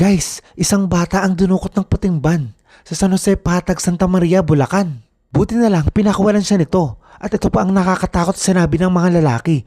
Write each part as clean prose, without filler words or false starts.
Guys, isang bata ang dinukot ng puting van sa San Jose Patag, Santa Maria, Bulacan. Buti na lang pinakawalan siya nito. At ito pa ang nakakatakot sinabi ng mga lalaki.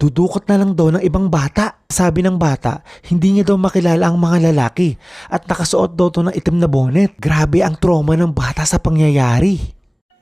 Dudukot na lang daw ng ibang bata. Sabi ng bata, hindi niya daw makilala ang mga lalaki at nakasuot daw to ng itim na bonnet. Grabe ang trauma ng bata sa pangyayari.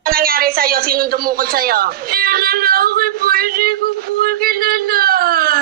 Ano nangyari sa'yo? Sinong dumukot sa'yo? Yung lalaki po, hindi ko po kilala.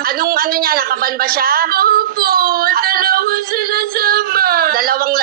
Anong ano niya? Nakaban ba siya? Opo, dalawa sila sama. Dalawang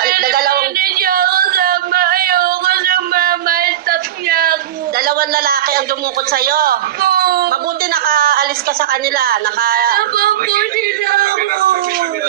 Hindi niya ako sama. Ayoko sumama. Stop niya ako. dalawang lalaki ang dumukot sa'yo. Opo. Mabuti nakaalis ka sa kanila. Opo, sila ako.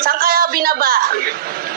Saan kaya binaba?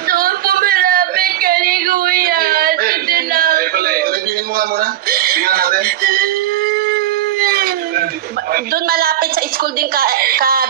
Doon po malapit ka ni Kuya. Dito lang ako. Tingin mo nga muna. Tingnan natin. Doon malapit sa school din ka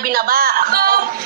binaba. Opo.